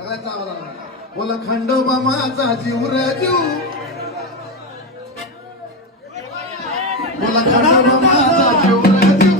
सगळ्यांचा आवाज आला बोला खंडोबा माझा जीव रे जीव बोला खंडोबा माझा जीव रे जीव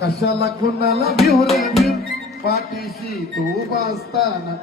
कशाला कुणाला भिव रे भिव पाठीशी तू उभा असताना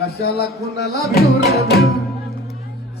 कशाला कुणाला भिव रे भिव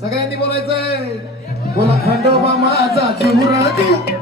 सगळ्यांनी बोलायचंय बोला खंडोबा माझा जीव रे जीव